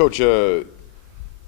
Coach,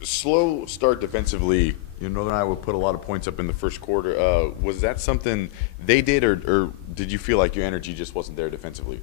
slow start defensively. Northern Iowa put a lot of points up in the first quarter. Was that something they did, or did you feel like your energy just wasn't there defensively?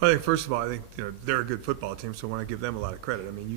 I think first of all, I think they're a good football team, so I want to give them a lot of credit. I mean,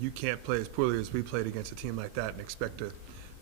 you can't play as poorly as we played against a team like that and expect to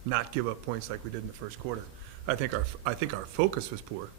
not give up points like we did in the first quarter. I think our focus was poor.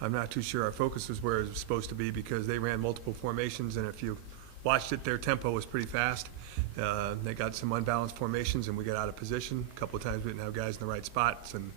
I'm not too sure our focus was where it was supposed to be because they ran multiple formations, and if you watched it, their tempo was pretty fast. They got some unbalanced formations, and we got out of position. A couple of times we didn't have guys in the right spots, and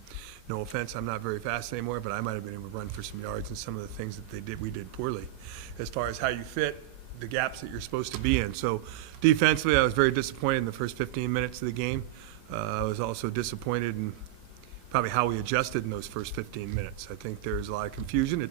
no offense, I'm not very fast anymore, but I might have been able to run for some yards and some of the things that we did poorly. As far as how you fit the gaps that you're supposed to be in. So defensively, I was very disappointed in the first 15 minutes of the game. I was also disappointed in probably how we adjusted in those first 15 minutes. I think there's a lot of confusion.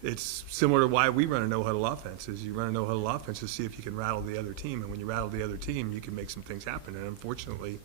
It's similar to why we run a no-huddle offense. Is you run a no-huddle offense to see if you can rattle the other team, and when you rattle the other team, you can make some things happen. And unfortunately,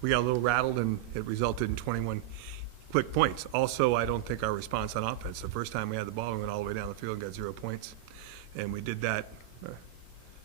we got a little rattled, and it resulted in 21 quick points. Also, I don't think our response on offense. The first time we had the ball, we went all the way down the field and got 0 points, and we did that,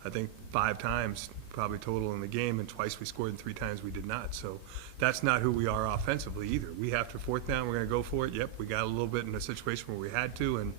I think, 5 times probably total in the game, and twice we scored and 3 times we did not. So that's not who we are offensively either. We have to fourth down, we're going to go for it. Yep, we got a little bit in a situation where we had to, and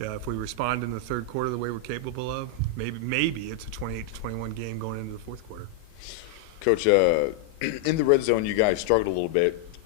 if we respond in the third quarter the way we're capable of, maybe it's a 28-21 game going into the fourth quarter. Coach, in the red zone, you guys struggled a little bit.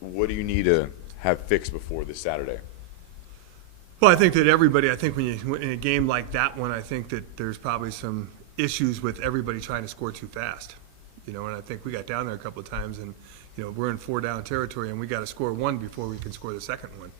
What do you need to have fixed before this Saturday? Well, I think that everybody, when you in a game like that one, I think that there's probably some issues with everybody trying to score too fast. And I think we got down there a couple of times, and we're in 4-down territory, and we got to score one before we can score the second one.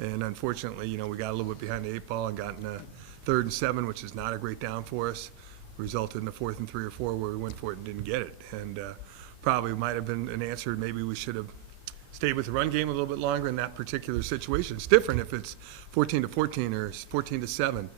And unfortunately, we got a little bit behind the 8 ball and got in a 3rd and 7, which is not a great down for us. Resulted in a 4th and 3 or 4 where we went for it and didn't get it. And probably might have been an answer. Maybe we should have stayed with the run game a little bit longer in that particular situation. It's different if it's 14-14 or 14-7.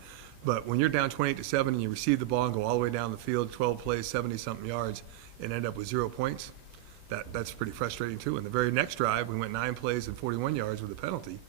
But when you're down 28-7 and you receive the ball and go all the way down the field, 12 plays, 70-something yards, and end up with 0 points, that's pretty frustrating too. And the very next drive, we went 9 plays and 41 yards with a penalty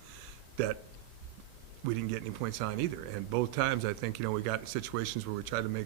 that we didn't get any points on either. And both times, I think, we got in situations where we tried to make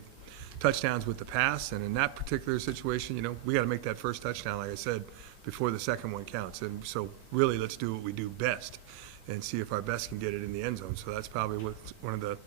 touchdowns with the pass, and in that particular situation, we got to make that first touchdown, like I said, before the second one counts. And so really, let's do what we do best and see if our best can get it in the end zone. So that's probably one of the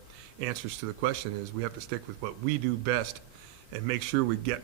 answers to the question is we have to stick with what we do best and make sure we get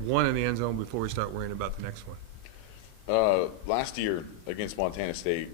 one in the end zone before we start worrying about the next one. Last year against Montana State,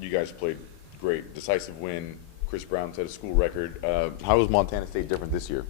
you guys played great. Decisive win. Chris Brown set a school record. How is Montana State different this year?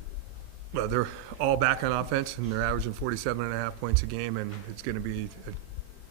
Well, they're all back on offense, and they're averaging 47.5 points a game, and it's going to be a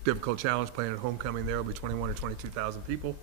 difficult challenge playing at homecoming. There will be 21 or 22,000 people.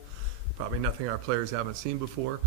Probably nothing our players haven't seen before.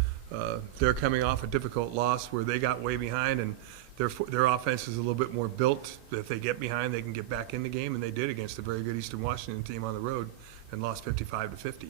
They're coming off a difficult loss where they got way behind, and their offense is a little bit more built. If they get behind, they can get back in the game, and they did against a very good Eastern Washington team on the road and lost 55-50.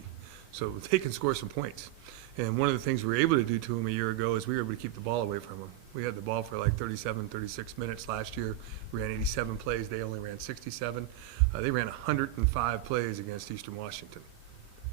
So they can score some points. And one of the things we were able to do to them a year ago is we were able to keep the ball away from them. We had the ball for like 37, 36 minutes last year. We ran 87 plays. They only ran 67. They ran 105 plays against Eastern Washington.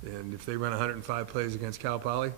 And if they run 105 plays against Cal Poly,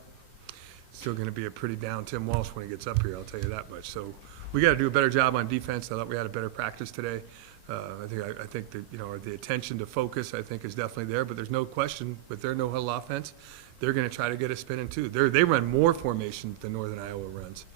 it's still going to be a pretty down Tim Walsh when he gets up here, I'll tell you that much. So we got to do a better job on defense. I thought we had a better practice today. I think that the attention to focus I think is definitely there, but there's no question with their no-huddle offense, they're going to try to get us spinning too. They run more formations than Northern Iowa runs,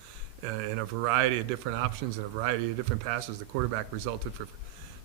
and a variety of different options and a variety of different passes. The quarterback resulted for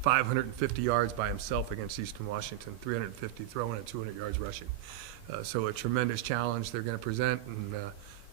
550 yards by himself against Eastern Washington, 350 throwing and 200 yards rushing. So a tremendous challenge they're going to present, and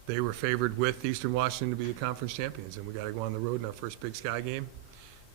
they were favored with Eastern Washington to be the conference champions, and we got to go on the road in our first Big Sky game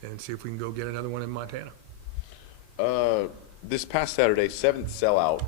and see if we can go get another one in Montana. This past Saturday, 7th sellout.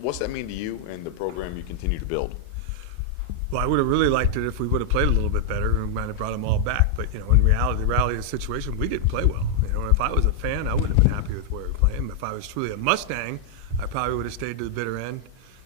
What's that mean to you and the program you continue to build? Well, I would have really liked it if we would have played a little bit better and might have brought them all back. But, in reality, the reality of the situation, we didn't play well. And if I was a fan, I wouldn't have been happy with where we were playing. If I was truly a Mustang, I probably would have stayed to the bitter end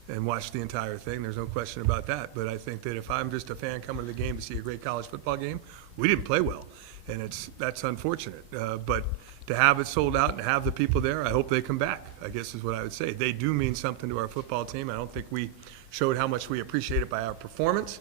and watched the entire thing. There's no question about that. But I think that if I'm just a fan coming to the game to see a great college football game, we didn't play well. And that's unfortunate. But to have it sold out and to have the people there, I hope they come back, I guess is what I would say. They do mean something to our football team. I don't think we showed how much we appreciate it by our performance.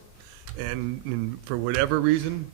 And for whatever reason,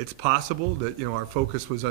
it's possible that, our focus was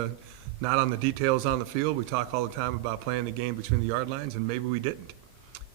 not on the details on the field. We talk all the time about playing the game between the yard lines, and maybe we didn't.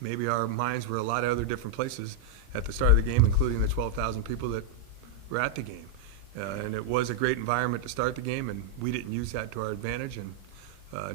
Maybe our minds were a lot of other different places at the start of the game, including the 12,000 people that were at the game. And it was a great environment to start the game, and we didn't use that to our advantage. And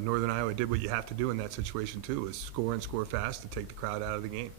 Northern Iowa did what you have to do in that situation too, is score and score fast to take the crowd out of the game.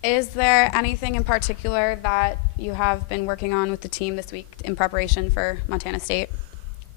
Is there anything in particular that you have been working on with the team this week in preparation for Montana State?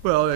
Well,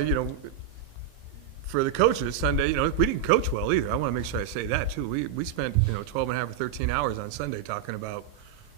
for the coaches, Sunday, we didn't coach well either. I want to make sure I say that too. We spent, 12 and a half or 13 hours on Sunday talking about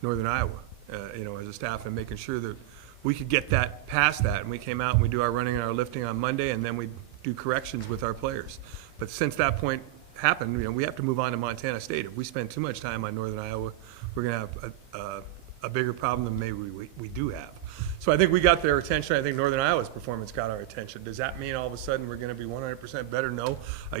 Northern Iowa, as a staff, and making sure that we could get that past that. And we came out and we do our running and our lifting on Monday, and then we do corrections with our players. But since that point happened, we have to move on to Montana State. If we spend too much time on Northern Iowa, we're going to have a bigger problem than maybe we do have. So I think we got their attention. I think Northern Iowa's performance got our attention. Does that mean all of a sudden we're going to be 100% better? No. I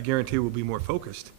guarantee we'll be more focused,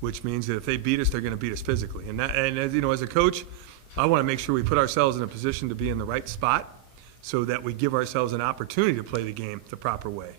which means that if they beat us, they're going to beat us physically. And as a coach, I want to make sure we put ourselves in a position to be in the right spot so that we give ourselves an opportunity to play the game the proper way.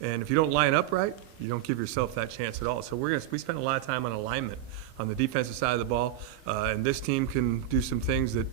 And if you don't line up right, you don't give yourself that chance at all. So we spend a lot of time on alignment on the defensive side of the ball, and this team can do some things that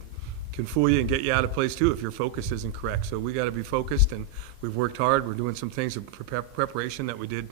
can fool you and get you out of place too if your focus isn't correct. So we got to be focused, and we've worked hard. We're doing some things of preparation that we did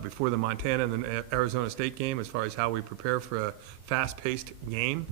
before the Montana and the Arizona State game, as far as how we prepare for a fast-paced game.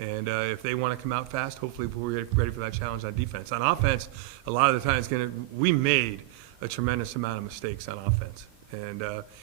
And if they want to come out fast, hopefully we're ready for that challenge on defense. On offense, a lot of the times we made a tremendous amount of mistakes on offense. And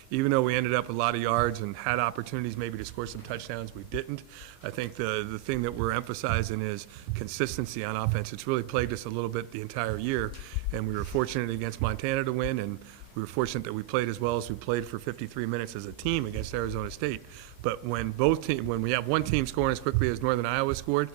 even though we ended up with a lot of yards and had opportunities maybe to score some touchdowns, we didn't. I think the thing that we're emphasizing is consistency on offense. It's really plagued us a little bit the entire year, and we were fortunate against Montana to win, and we were fortunate that we played as well as we played for 53 minutes as a team against Arizona State. But when we have one team scoring as quickly as Northern Iowa scored,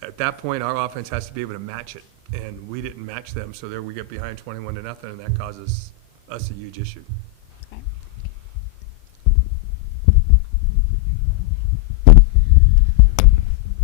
at that point our offense has to be able to match it, and we didn't match them. So there we get behind 21-0, and that causes us a huge issue. Okay.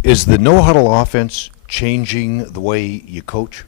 Is the no-huddle offense changing the way you coach?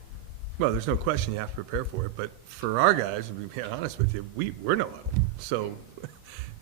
Well, there's no question you have to prepare for it, but for our guys, to be honest with you, we're no huddle. So,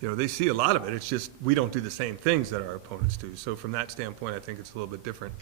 they see a lot of it. It's just we don't do the same things that our opponents do. So from that standpoint, I think it's a little bit different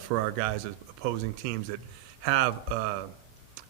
for our guys as opposing teams that are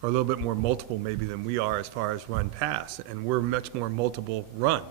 a little bit more multiple maybe than we are as far as run pass, and we're much more multiple run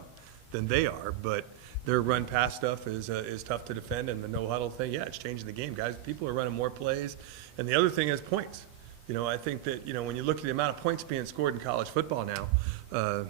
than they are. But their run pass stuff is tough to defend, and the no huddle thing, yeah, it's changing the game, guys. People are running more plays, and the other thing is points. I think that when you look at the amount of points being scored in college football now,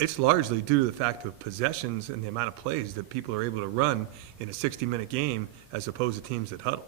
it's largely due to the fact of possessions and the amount of plays that people are able to run in a 60-minute game as opposed to teams that huddle.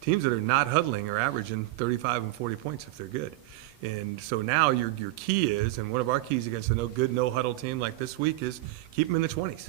Teams that are not huddling are averaging 35 and 40 points if they're good. And so now your key is, and one of our keys against a good no-huddle team like this week is keep them in the 20s.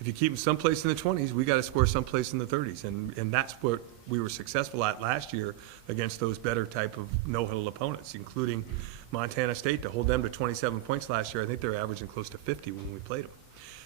If you keep them someplace in the 20s, we got to score someplace in the 30s. And that's what we were successful at last year against those better type of no-huddle opponents, including Montana State. To hold them to 27 points last year, I think they were averaging close to 50 when we played them.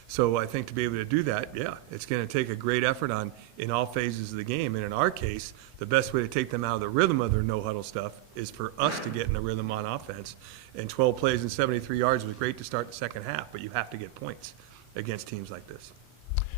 So I think to be able to do that, yeah, it's going to take a great effort in all phases of the game. And in our case, the best way to take them out of the rhythm of their no-huddle stuff is for us to get in the rhythm on offense. And 12 plays and 73 yards was great to start the second half, but you have to get points against teams like this.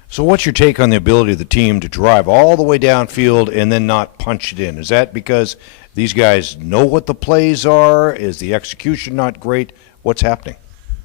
So what's your take on the ability of the team to drive all the way downfield and then not punch it in? Is that because these guys know what the plays are? Is the execution not great? What's happening?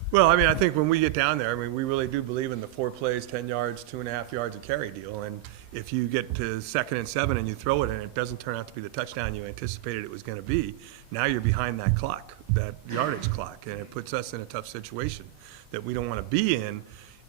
Well, I think when we get down there, we really do believe in the 4 plays, 10 yards, 2.5 yards a carry deal. And if you get to 2nd and 7 and you throw it and it doesn't turn out to be the touchdown you anticipated it was going to be, now you're behind that clock, that yardage clock, and it puts us in a tough situation that we don't want to be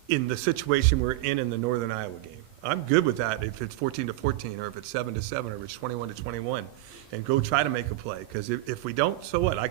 in the situation we're in the Northern Iowa game. I'm good with that if it's 14-14 or if it's 7-7 or if it's 21-21, and go try to make a play. Because if we don't, so what? We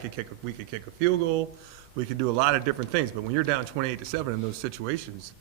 could kick a field goal. We could do a lot of different things. But when you're down 28-7 in those situations,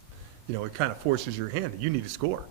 it kind of forces your hand that you need to score.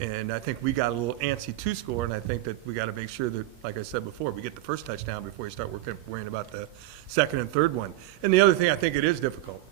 And I think we got a little antsy to score, and I think that we got to make sure that, like I said before, we get the first touchdown before you start worrying about the second and third one. And the other thing, I think it is difficult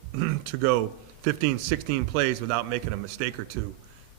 to go 15, 16 plays without making a mistake or two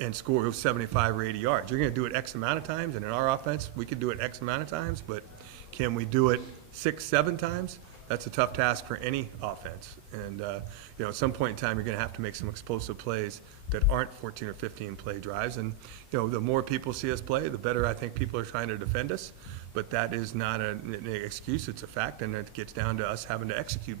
and score 75 or 80 yards. You're going to do it X amount of times, and in our offense, we can do it X amount of times, but can we do it 6, 7 times? That's a tough task for any offense. And, at some point in time, you're going to have to make some explosive plays that aren't 14 or 15 play drives. And, the more people see us play, the better I think people are trying to defend us. But that is not an excuse, it's a fact, and it gets down to us having to execute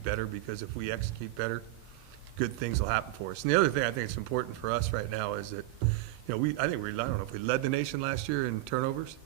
better, because if we execute better, good things will happen for us. And the other thing I think is important for us right now is that, I don't know if we led the nation last year in turnovers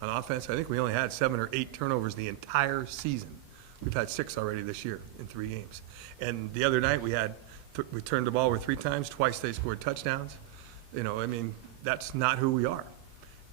on offense. I think we only had 7 or 8 turnovers the entire season. We've had 6 already this year in 3 games. And the other night we turned the ball over 3 times, twice they scored touchdowns. That's not who we are.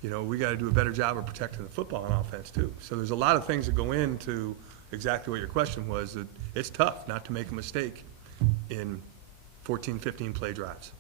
We got to do a better job of protecting the football on offense too. So there's a lot of things that go into exactly what your question was, that it's tough not to make a mistake in 14, 15 play drives.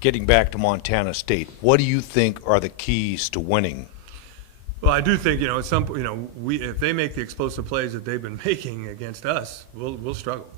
Getting back to Montana State, what do you think are the keys to winning? Well, I do think, at some point, if they make the explosive plays that they've been making against us, we'll struggle.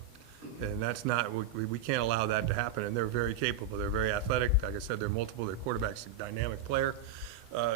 And that's not, we can't allow that to happen. And they're very capable. They're very athletic. Like I said, they're multiple. Their quarterback's a dynamic player.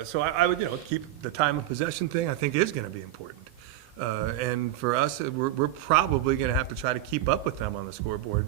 So I would, keep the time of possession thing, I think, is going to be important. And for us, we're probably going to have to try to keep up with them on the scoreboard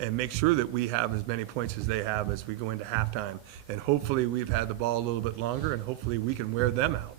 and make sure that we have as many points as they have as we go into halftime. And hopefully we've had the ball a little bit longer, and hopefully we can wear them out.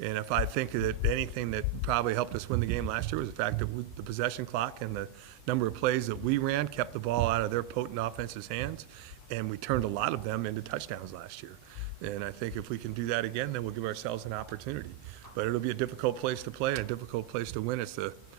And if I think that anything that probably helped us win the game last year was the fact that the possession clock and the number of plays that we ran kept the ball out of their potent offense's hands, and we turned a lot of them into touchdowns last year. And I think if we can do that again, then we'll give ourselves an opportunity. But it'll be a difficult place to play and a difficult place to win. It's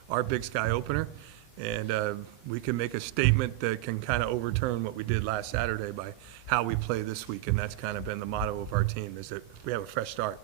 our Big Sky opener, and we can make a statement that can kind of overturn what we did last Saturday by how we play this week. And that's kind of been the motto of our team, is that we have a fresh start.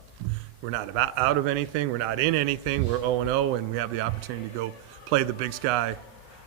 We're not out of anything. We're not in anything. We're 0-0, and we have the opportunity to go play the Big Sky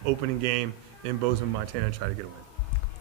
opening game in Bozeman, Montana, and try to get a win.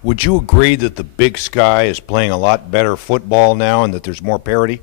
Would you agree that the Big Sky is playing a lot better football now and that there's more parity?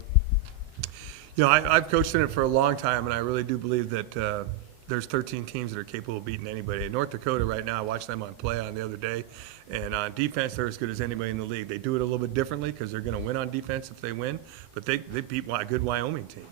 I've coached in it for a long time, and I really do believe that there's 13 teams that are capable of beating anybody. In North Dakota right now, I watched them on play on the other day, and on defense, they're as good as anybody in the league. They do it a little bit differently because they're going to win on defense if they win, but they beat a good Wyoming team,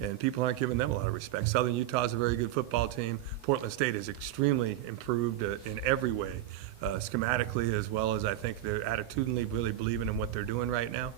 and people aren't giving them a lot of respect. Southern Utah is a very good football team. Portland State is extremely improved in every way, schematically, as well as I think they're attitudinally really believing in what they're doing right now.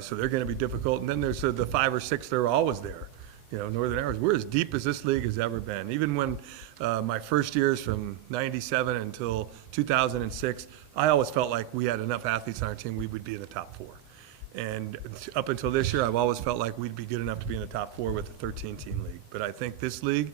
So they're going to be difficult. And then there's the 5 or 6 that are always there. Northern Arizona, we're as deep as this league has ever been. Even when my first years from 97 until 2006, I always felt like we had enough athletes on our team, we would be in the top 4. And up until this year, I've always felt like we'd be good enough to be in the top 4 with a 13-team league. But I think this league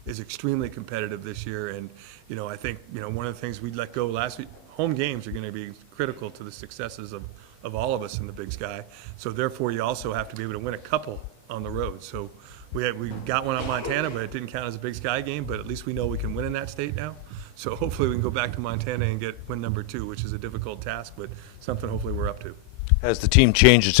is extremely competitive this year. And, I think, one of the things we let go last week, home games are going to be critical to the successes of all of us in the Big Sky. So therefore, you also have to be able to win a couple on the road. So we got one at Montana, but it didn't count as a Big Sky game, but at least we know we can win in that state now. So hopefully we can go back to Montana and get win number 2, which is a difficult task, but something hopefully we're up to. Has the team changed its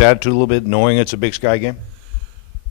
attitude a little bit, knowing it's a Big Sky game?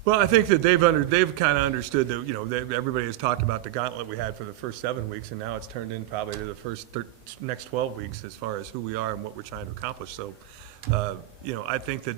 Well, I think that they've kind of understood that, everybody has talked about the gauntlet we had for the first 7 weeks, and now it's turned in probably to the next 12 weeks as far as who we are and what we're trying to accomplish. So, I think that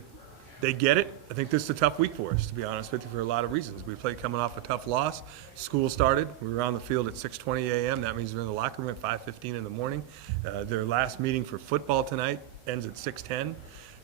they get it. I think this is a tough week for us, to be honest with you, for a lot of reasons. We played coming off a tough loss. School started. We were on the field at 6:20 a.m. That means we're in the locker room at 5:15 in the morning. Their last meeting for football tonight ends at 6:10.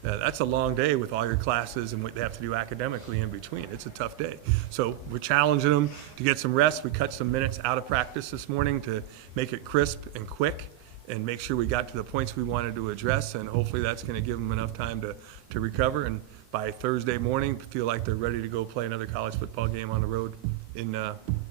That's a long day with all your classes and what they have to do academically in between. It's a tough day. So we're challenging them to get some rest. We cut some minutes out of practice this morning to make it crisp and quick and make sure we got to the points we wanted to address, and hopefully that's going to give them enough time to recover, and by Thursday morning feel like they're ready to go play another college football game on the road in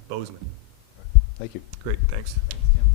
Bozeman. Thank you. Great, thanks. Thanks, Tim.